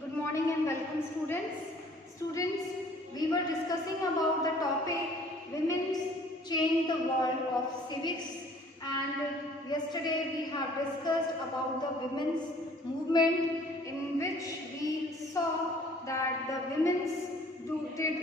Good morning and welcome students. Students, we were discussing about the topic Women's Change the World of Civics, and yesterday we have discussed about the women's movement, in which we saw that the women's did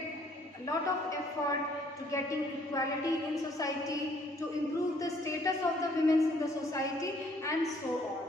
a lot of effort to getting equality in society, to improve the status of the women in the society, and so on.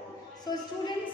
So students,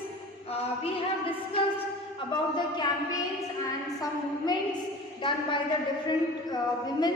we have discussed about the campaigns and some movements done by the different women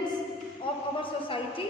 of our society,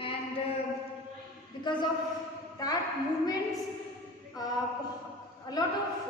and because of that movements, a lot of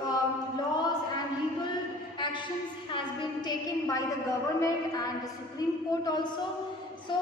laws and legal actions has been taken by the government and the Supreme Court also. So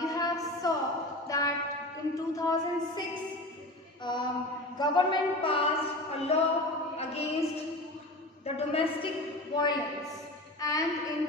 you have saw that in 2006 government passed a law against the domestic violence, and in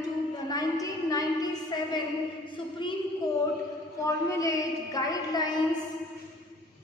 1997 Supreme Court formulated guidelines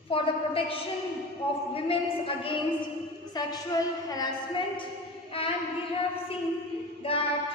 for the protection of women against sexual harassment, and we have seen that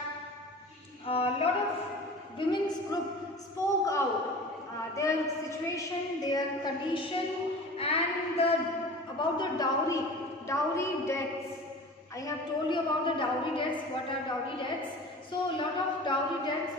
a lot of women's group spoke out their situation, their condition, and about the dowry deaths. I have told you about the dowry deaths. What are dowry deaths? So a lot of dowry deaths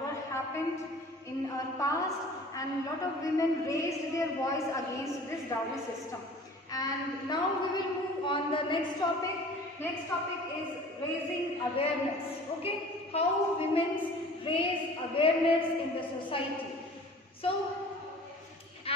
were happened in our past, and a lot of women raised their voice against this dowry system. And now we will move on the next topic. Next topic is raising awareness. Okay, how women raise awareness in the society. So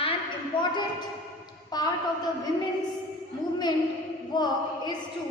an important part of the women's movement work is to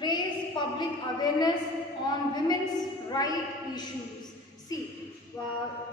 raise public awareness on women's right issues. See,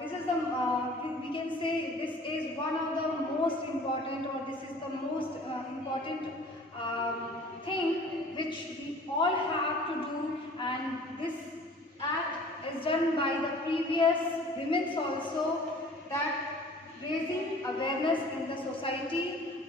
this is the we can say this is one of the most important, or this is the most important thing which we all have to do, and this act is done by the previous women also, that raising awareness in the society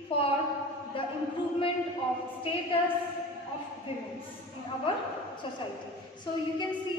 for the improvement of status of women in our society. So you can see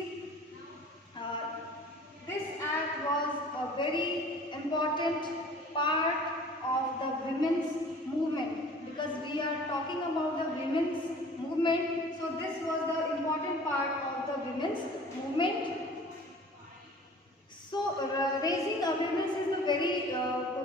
this act was a very important part of the women's movement, because we are talking about the women's movement. So this was the important part of the women's movement. So raising awareness is a very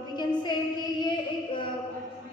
we can say कि ये एक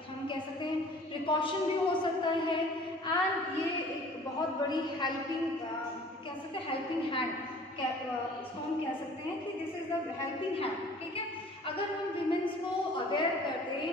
हम कह सकते हैं प्रिकॉशन भी हो सकता है, एंड ये एक बहुत बड़ी हेल्पिंग कह सकते हैं हेल्पिंग हैंड, इसको हम कह सकते हैं कि this is the helping hand. ठीक है, अगर हम विमेंस को अवेयर कर दें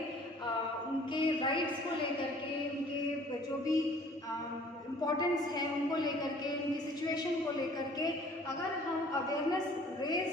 उनके राइट्स को लेकर के, उनके जो भी इम्पोर्टेंस है उनको लेकर के, उनकी सिचुएशन को लेकर के अगर हम अवेयरनेस रेज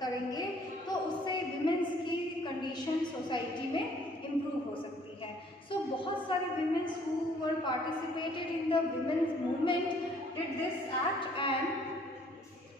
करेंगे तो उससे विमेंस की कंडीशन सोसाइटी में इम्प्रूव हो सकती है. सो बहुत सारे womens who were participated in the womens movement did this act, and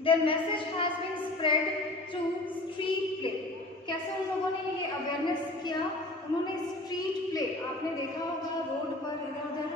their message has been spread through street play. कैसे उन लोगों ने ये अवेयरनेस किया? उन्होंने स्ट्रीट प्ले, आपने देखा होगा रोड पर इधर उधर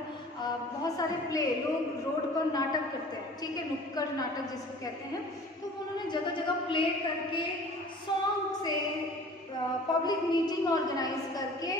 बहुत सारे प्ले, लोग रोड पर नाटक करते हैं, ठीक है, नुक्कड़ नाटक जिसको कहते हैं. तो उन्होंने जगह जगह प्ले करके सॉन्ग से पब्लिक मीटिंग ऑर्गेनाइज करके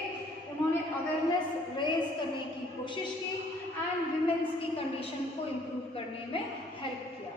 उन्होंने अवेयरनेस रेज करने की कोशिश की, एंड विमेंस की कंडीशन को इम्प्रूव करने में हेल्प किया.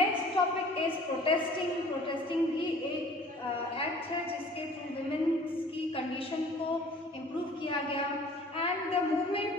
Next topic is protesting. Protesting भी एक एक्ट है जिसके थ्रू विमेंस की कंडीशन को इम्प्रूव किया गया, and the movement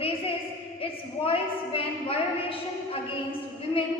raises its voice when violation against women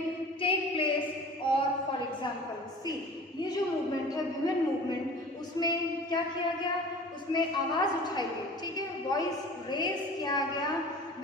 take place, or for example see, ये जो मूवमेंट है विमेन मूवमेंट, उसमें क्या किया गया? उसमें आवाज़ उठाई गई, ठीक है, वॉइस रेज किया गया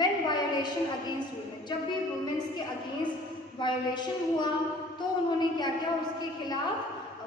when violation against women. जब भी वुमेन्स के अगेंस्ट वायोलेशन हुआ तो उन्होंने क्या किया? उसके खिलाफ,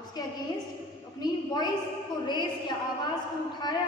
उसके अगेंस्ट अपनी वॉइस को रेज किया, आवाज़ को उठाया.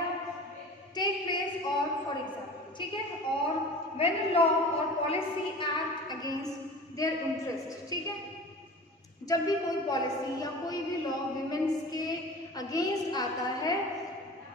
टेक प्लेस, और फॉर एग्जाम्पल, ठीक है, और व्हेन लॉ और policy act against their interest. ठीक है, जब भी कोई पॉलिसी या कोई भी लॉ विमेंस के अगेंस्ट आता है,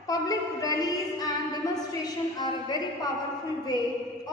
public rallies and demonstration are a very powerful way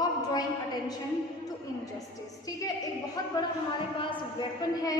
of drawing attention to injustice. ठीक है, एक बहुत बड़ा हमारे पास वेपन है,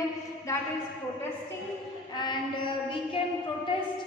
that is protesting, and we can protest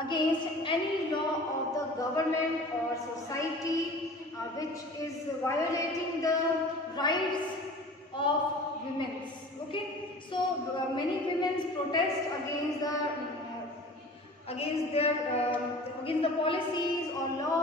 against any law of the government or society which is violating the rights of women. Okay, so many women protest against the policies or law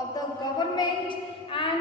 of the government, and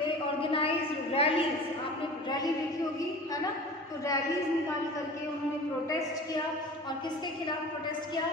they organize rallies. आपने रैली देखी होगी, है ना? तो रैलीज निकाल करके उन्होंने प्रोटेस्ट किया, और किसके खिलाफ प्रोटेस्ट किया?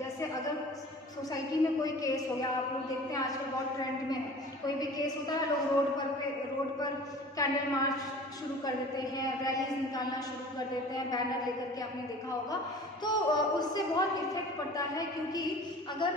जैसे अगर सोसाइटी में कोई केस हो गया, आप लोग देखते हैं आजकल बहुत ट्रेंड में है, कोई भी केस होता है, लोग रोड पर कैंडल मार्च शुरू कर देते हैं, रैलीज निकालना शुरू कर देते हैं, बैनर लेकर के, आपने देखा होगा। तो उससे बहुत इफेक्ट पड़ता है, क्योंकि अगर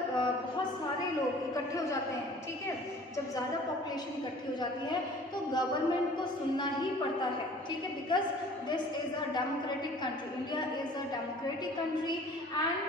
बहुत सारे लोग इकट्ठे हो जाते हैं, ठीक है, जब ज़्यादा पॉपुलेशन इकट्ठी हो जाती है तो गवर्नमेंट को सुनना ही पड़ता है। ठीक है, because this is a democratic country, India is a democratic country, and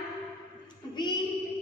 we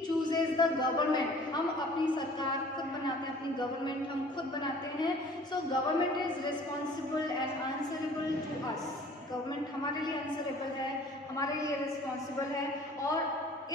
chooses the government. हम अपनी सरकार खुद बनाते हैं, अपनी गवर्नमेंट हम खुद बनाते हैं। So government is responsible and answerable to us. Government हमारे लिए आंसरेबल है, हमारे लिए रिस्पॉन्सिबल है, और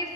if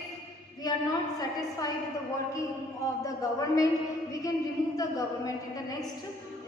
we are not satisfied with the working of the government, we can remove the government in the next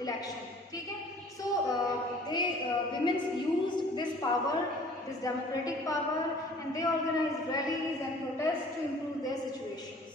election. ठीक है, सो दे women's used this power, this democratic power, and they organize rallies and protests to improve their situations.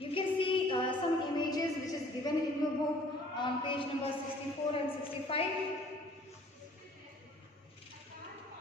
You can see some images which is given in your book on page number 64 and 65.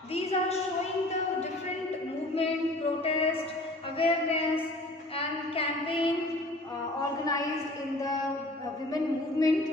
These are showing the different movement, protest, awareness and campaign organized in the women movement.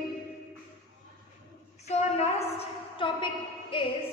So our last topic is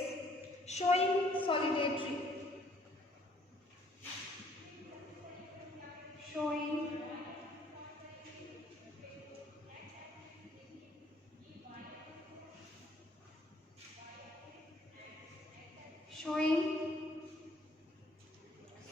showing solidarity. Showing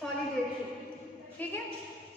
solidarity. ठीक है,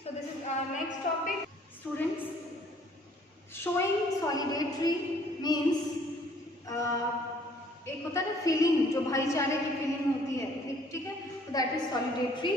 so this is our next topic. Students, showing solidarity means एक होता है ना फीलिंग, जो भाईचारे की फीलिंग होती है, ठीक है, तो दैट इज सॉलिडेटरी।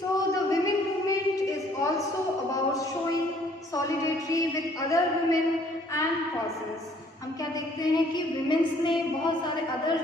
So the women movement is also about showing सॉलिडेटरी with other women and causes. हम क्या देखते हैं कि विमेंस ने बहुत सारे अदर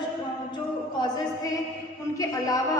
जो कॉजेज थे, उनके अलावा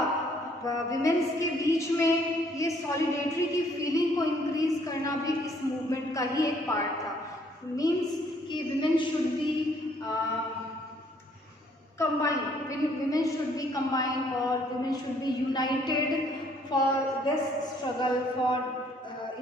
विमेंस के बीच में ये सॉलिडेटरी की फीलिंग को इंक्रीज करना भी इस मूवमेंट का ही एक पार्ट था। मीन्स कि women should be combined, women should be combined, or women should be united for this struggle for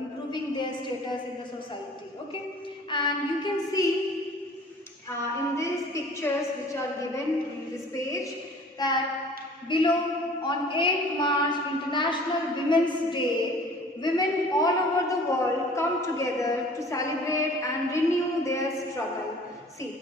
improving their status in the society. Okay, and you can see in these pictures which are given in this page that below, on 8 March, International Women's Day, women all over the world come together to celebrate and renew their struggle. See,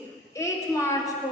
8 मार्च को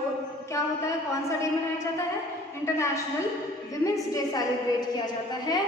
क्या होता है, कौन सा डे मनाया जाता है? International women's day celebrate किया जाता है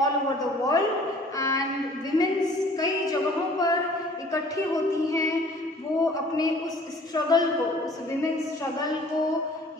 all over the world, and women's कई जगहों पर इकट्ठी होती हैं। वो अपने उस स्ट्रगल को, उस विमेंस स्ट्रगल को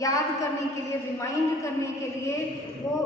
याद करने के लिए, रिमाइंड करने के लिए वो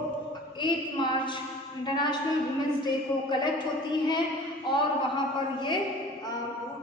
8 मार्च इंटरनेशनल विमेंस डे को कलेक्ट होती हैं, और वहाँ पर ये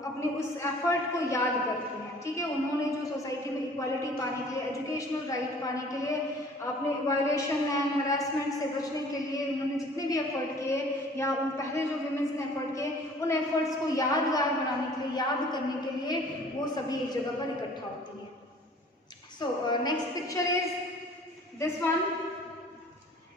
अपने उस एफर्ट को याद करती हैं। ठीक है, उन्होंने जो सोसाइटी में इक्वालिटी पाने के लिए, एजुकेशनल राइट पाने के लिए, अपने वायलेशन एंड हरासमेंट से बचने के लिए उन्होंने जितने भी एफर्ट किए, या उन पहले जो विमेंस ने एफर्ट किए, उन एफर्ट्स को यादगार बनाने के लिए, याद करने के लिए वो सभी एक जगह पर इकट्ठा होती हैं। So next picture is this one,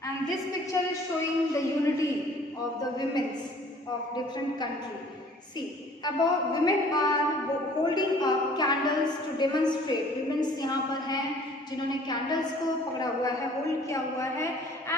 and this picture is showing the unity of the women's of different country. See, about women are holding up candles to demonstrate. Women यहाँ पर हैं जिन्होंने candles को पकड़ा हुआ है, होल्ड किया हुआ है,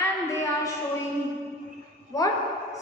and they are showing what?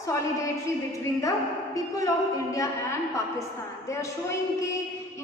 Solidarity between the people of India and Pakistan. They are showing कि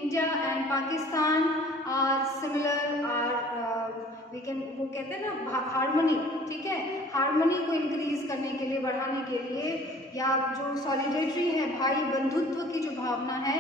India and Pakistan are similar, are we can, वो कहते हैं ना हार्मनी, ठीक है, हार्मनी को इंक्रीज करने के लिए, बढ़ाने के लिए, या जो सॉलिडेटरी है, भाई बंधुत्व की जो भावना है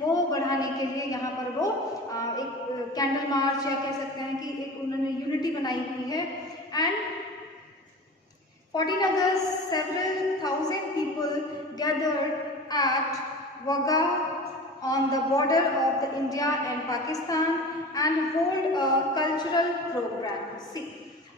वो बढ़ाने के लिए यहाँ पर एक कैंडल मार्च या कह सकते हैं कि एक उन्होंने यूनिटी बनाई हुई है। एंड 14 August several thousand people gathered at Wagah on the border of the India and Pakistan and hold a cultural program. See,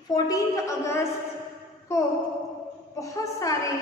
14 अगस्त को बहुत सारे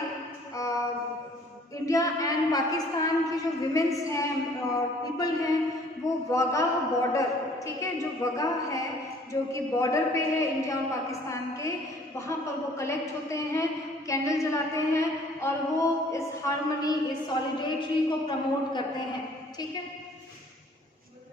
इंडिया एंड पाकिस्तान की जो विमेंस हैं और पीपल हैं वो वाघा बॉर्डर, ठीक है, जो वाघा है जो कि बॉर्डर पे है इंडिया और पाकिस्तान के, वहाँ पर वो कलेक्ट होते हैं, कैंडल जलाते हैं और वो इस हार्मनी, इस सॉलिडेरिटी को प्रमोट करते हैं, ठीक है।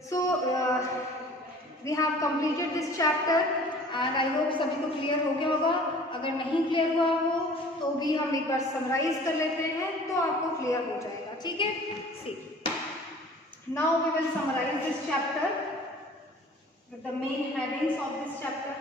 So we have completed this chapter and I hope सभी को क्लियर हो गया होगा। अगर नहीं क्लियर हुआ हो तो भी हम एक बार समराइज कर लेते हैं तो आपको क्लियर हो जाएगा, ठीक है। See, now we will summarise this chapter with the main headings of this chapter.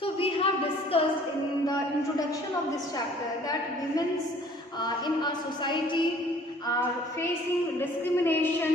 So we have discussed in the introduction of this chapter that women's in our society are facing discrimination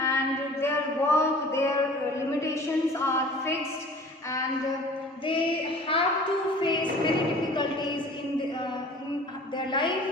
and their work, their limitations are fixed and they have to face many difficulties in their life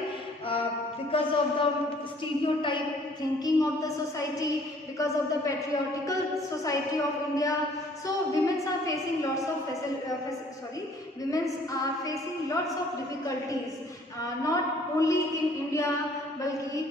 because of the stereotype thinking of the society, because of the patriarchal society of India. So women are facing lots of difficulties, not only in India balki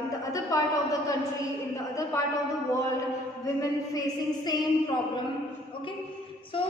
in the other part of the country, in the other part of the world, women facing same problem. Okay, so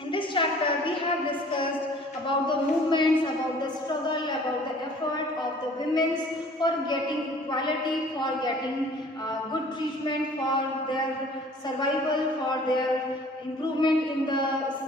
in this chapter we have discussed about the movements, about the struggle, about the effort of the women for getting equality, for getting good treatment, for their survival, for their improvement in the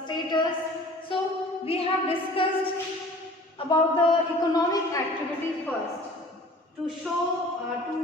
status. So we have discussed about the economic activity first to show, to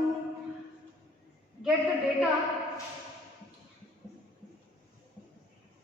get the data,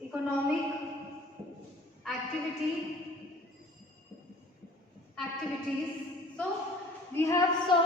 economic activities. So we have saw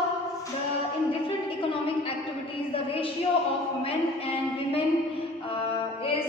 in different economic activities the ratio of men and women is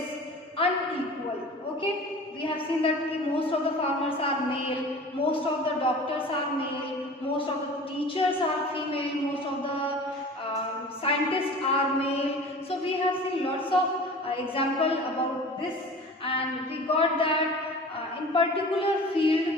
unequal. Okay, we have seen that most of the farmers are male, most of the doctors are male, most of the teachers are female, most of the scientists are male. So we have seen lots of example about this and we got that in particular field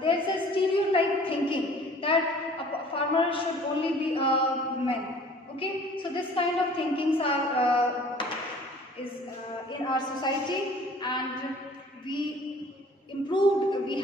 there is a stereotype thinking that a farmer should only be a man. Okay, so this kind of thinkings are in our society and we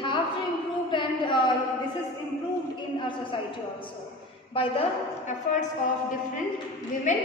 have to improve and this is improved in our society also by the efforts of different women.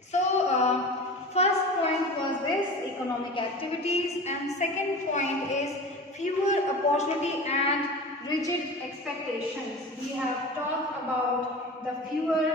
So first point was this economic activities and second point is fewer opportunity and rigid expectations. We have talked about the fewer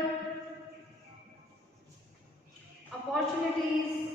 opportunities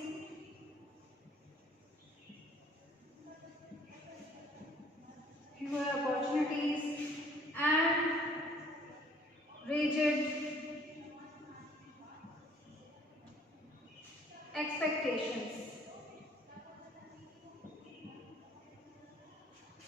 and rigid expectations.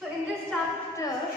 So in this chapter,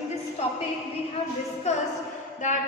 in this topic, we have discussed that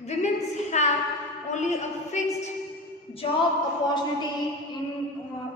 women have only a fixed job opportunity in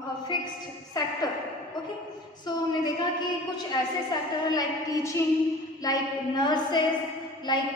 a fixed sector. Okay, so हमने देखा कि कुछ ऐसे सेक्टर है like teaching, like nurses, like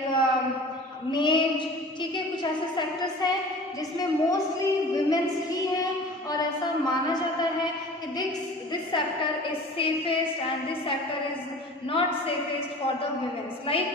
made, ठीक है, कुछ ऐसे सेक्टर्स हैं जिसमें मोस्टली विमेंस ही हैं और ऐसा माना जाता है कि this sector is safest and this sector is not safest for the women's. Like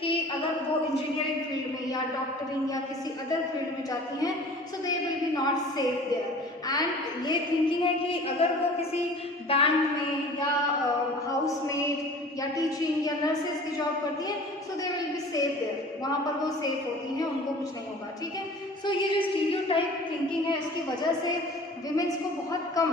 कि अगर वो इंजीनियरिंग फील्ड में या डॉक्टरिंग या किसी अदर फील्ड में जाती हैं so they will be not safe there and ये थिंकिंग है कि अगर वो किसी बैंक में या हाउसमेड या टीचिंग या नर्सेज की जॉब करती हैं so they will be safe there, वहाँ पर वो सेफ होती हैं, उनको कुछ नहीं होगा, ठीक है। सो ये जो स्टीरियोटाइप थिंकिंग है इसकी वजह से विमेंस को बहुत कम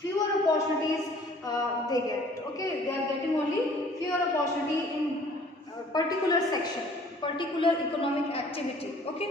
fewer opportunities they get. Okay, they are getting only fewer opportunity in particular section, particular economic activity, okay,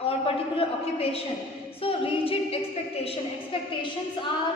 or particular occupation. So rigid expectations are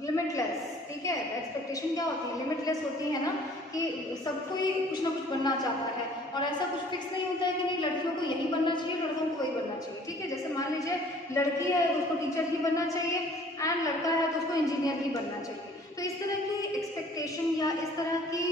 limitless, ठीक है। एक्सपेक्टेशन क्या होती है, लिमिटलेस होती है ना, कि सबको ही कुछ ना कुछ बनना चाहता है, और ऐसा कुछ फिक्स नहीं होता है कि नहीं लड़कियों को यही बनना चाहिए, लड़कों को वही बनना चाहिए, ठीक है। जैसे मान लीजिए लड़की है तो उसको टीचर ही बनना चाहिए, एंड लड़का है तो उसको इंजीनियर ही बनना चाहिए। तो इस तरह की एक्सपेक्टेशन या इस तरह की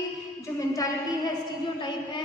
जो मेंटालिटी है, स्टीरियोटाइप है,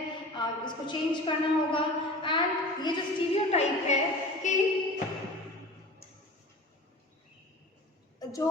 इसको चेंज करना होगा। एंड ये जो स्टीरियोटाइप है कि जो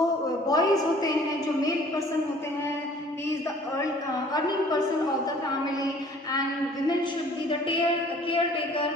बॉयज़ होते हैं, जो मेल पर्सन होते हैं, he is the earning person of the family, and women should be the care taker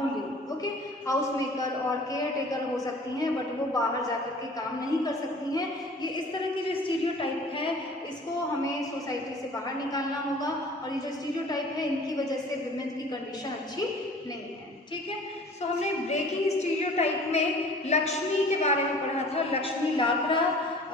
only, okay. House maker और केयर टेकर हो सकती हैं, बट वो बाहर जाकर के काम नहीं कर सकती हैं। ये इस तरह की जो स्टीरियोटाइप है, इसको हमें सोसाइटी से बाहर निकालना होगा, और ये जो स्टीरियोटाइप है, इनकी वजह से विमेन की कंडीशन अच्छी नहीं है, ठीक है। सो हमने ब्रेकिंग स्टीरियोटाइप में लक्ष्मी के बारे में पढ़ा था, लक्ष्मी Lakra,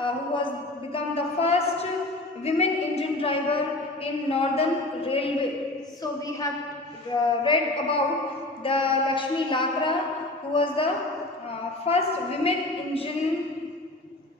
who was become the first women engine driver in Northern Railway. So we have read about the Lakshmi Lakra, who was the first women engine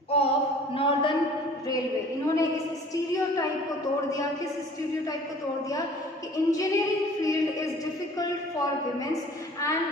of Northern Railway. इन्होंने इस स्टीरियोटाइप को तोड़ दिया। किस स्टीरियोटाइप को तोड़ दिया कि engineering field is difficult for women's, and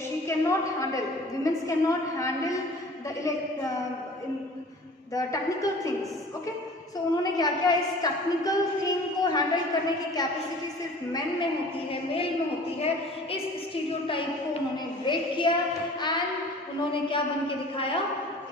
she cannot handle, women cannot handle the technical things, okay. So उन्होंने क्या किया, इस टेक्निकल थिंग को हैंडल करने की कैपेसिटी सिर्फ मेन में होती है, मेल में होती है। इस स्टीरियोटाइप को उन्होंने ब्रेक किया, एंड उन्होंने क्या बन के दिखाया,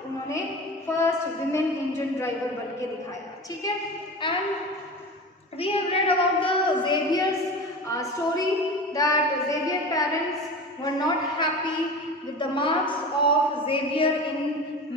उन्होंने फर्स्ट विमेन इंजन ड्राइवर बन के दिखाया, ठीक है। And we have read about the Xavier's story, that Xavier parents were not happy with the marks of Xavier in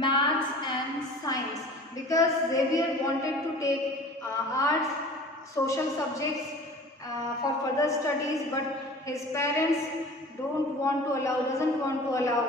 maths and science, because Xavier wanted to take arts, social subjects for further studies, but his parents doesn't want to allow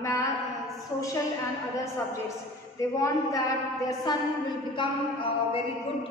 math, social and other subjects. They want that their son will become very good,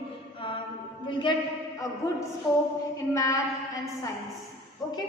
will get a good scope in math and science, okay.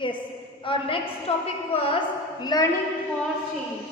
Yes, our next topic was learning for change.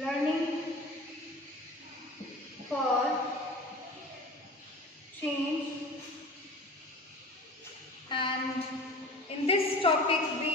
Learning for change, and in this topic we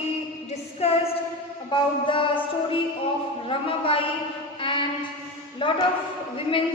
discussed about the story of Ramabai and lot of women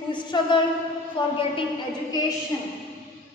who struggled for getting education,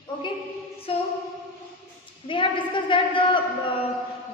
okay. So we have discussed that the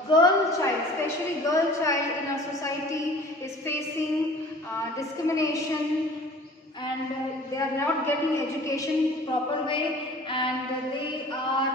girl child, especially girl child in our society, is facing discrimination, and they are not getting education proper way, and they are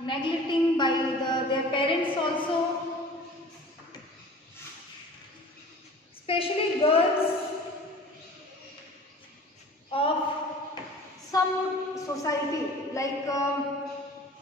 neglecting by their parents also, especially girls of some society, like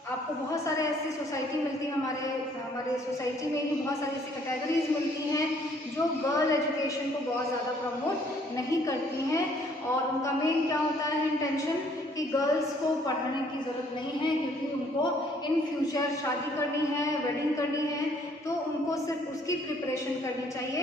आपको बहुत सारे ऐसी सोसाइटी मिलती है, हमारे सोसाइटी में ही बहुत सारी ऐसी कैटेगरीज मिलती हैं जो गर्ल एजुकेशन को बहुत ज़्यादा प्रमोट नहीं करती हैं, और उनका मेन क्या होता है इंटेंशन कि गर्ल्स को पढ़ाने की ज़रूरत नहीं है, क्योंकि उनको इन फ्यूचर शादी करनी है, वेडिंग करनी है, तो उनको सिर्फ उसकी प्रिपरेशन करनी चाहिए,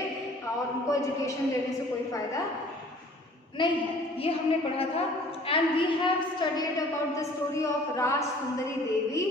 और उनको एजुकेशन लेने से कोई फ़ायदा नहीं है। ये हमने पढ़ा था। And we have studied about the story of Raj Sundari Devi.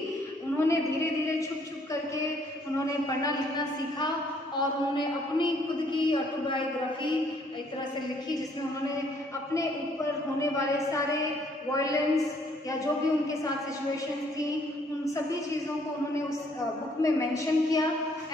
उन्होंने धीरे धीरे छुप छुप करके उन्होंने पढ़ना लिखना सीखा, और उन्होंने अपनी खुद की ऑटोबायोग्राफी एक तरह से लिखी, जिसमें उन्होंने अपने ऊपर होने वाले सारे वायलेंस या जो भी उनके साथ सिचुएशंस थी, उन सभी चीज़ों को उन्होंने उस बुक में मेंशन किया।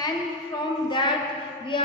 And from that we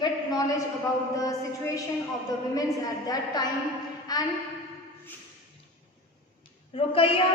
get knowledge about the situation of the women at that time. And Ruqayya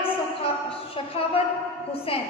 Sakhawat Hussain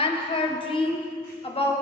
and her dream about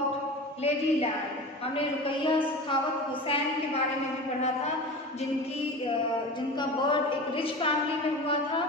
Ladyland. हमने रुकैया सखावत हुसैन के बारे में भी पढ़ा था, जिनका बर्थ एक रिच फैमिली में हुआ था,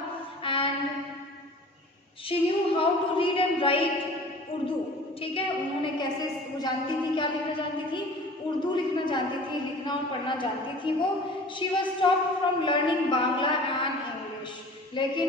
and she knew how to read and write Urdu, ठीक है, उन्होंने कैसे, वो जानती थी क्या लिखना जानती थी, उर्दू लिखना जानती थी, लिखना और पढ़ना जानती थी वो। She was stopped from learning Bangla and English, लेकिन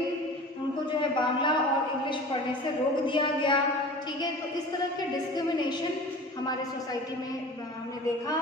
उनको जो है बांग्ला और इंग्लिश पढ़ने से रोक दिया गया। ठीक है, तो इस तरह के डिस्क्रिमिनेशन हमारे सोसाइटी में हमने देखा,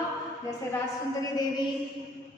जैसे राज सुंदरी देवी,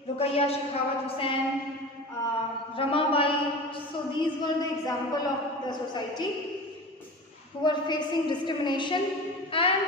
रुकैया शेखावत हुसैन, Ramabai. So these were the example of the society who were facing discrimination. And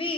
we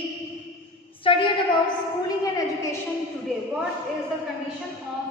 studied about schooling and education today. What is the condition of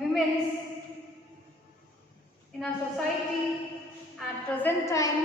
women's in our society at present time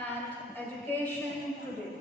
and education today?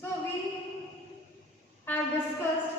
So we have discussed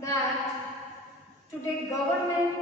that today government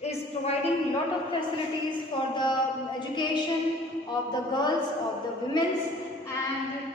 is providing a lot of facilities for the education of the girls, of the women's, and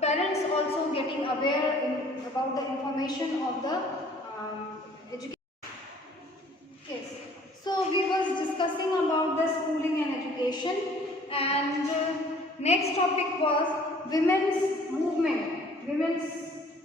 parents also getting aware about the information of the education. Yes, so we was discussing about the schooling and education, and next topic was women's movement. Women's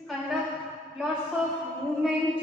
conduct lots of movement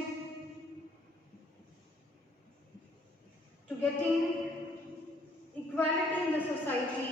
to getting equality in the society,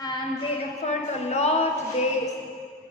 and they effort a lot. They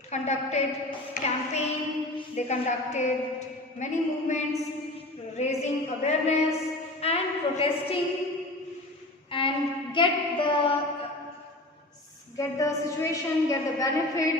conducted campaign, they conducted many movements, raising awareness and protesting, and get the situation, get the benefit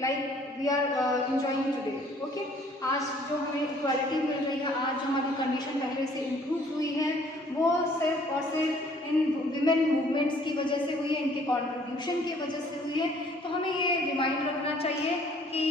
like we are enjoying today. Okay, आज जो हमें इक्वालिटी मिल रही है, आज जो हमारी कंडीशन पहले से इम्प्रूव हुई है, वो सिर्फ और सिर्फ इन विमेन मूवमेंट्स की वजह से हुई है, इनके कंट्रीब्यूशन की वजह से हुई है। तो हमें ये रिमाइंड रखना चाहिए कि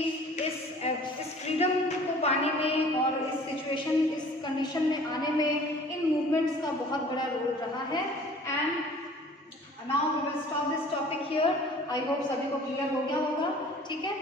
इस फ्रीडम को पाने में और इस सिचुएशन, इस कंडीशन में आने में इन मूवमेंट्स का बहुत बड़ा रोल रहा है। And now we will stop this topic here. I hope सभी को क्लियर हो गया होगा। ठीक है,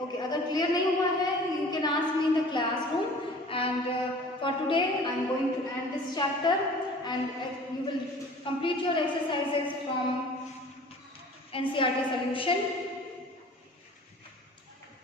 ओके, अगर क्लियर नहीं हुआ है you can ask me in the classroom, and for today I am going to end this chapter, and you will complete your exercises from NCERT solution.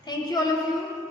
Thank you all of you.